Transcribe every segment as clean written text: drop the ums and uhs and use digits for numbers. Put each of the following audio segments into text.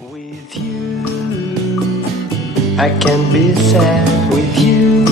With you, I can't be sad with you.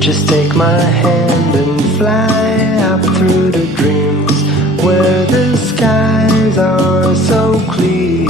Just take my hand and fly up through the dreams where the skies are so clear.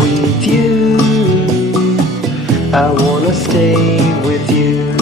With you, I wanna stay with you.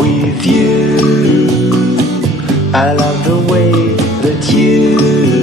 With you, I love the way that you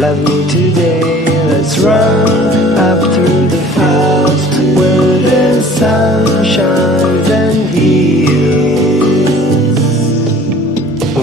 love me today. Let's run up through the fields where the sun shines and heals.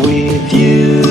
With you,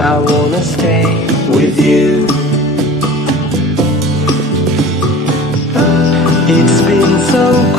I wanna stay with you. It's been so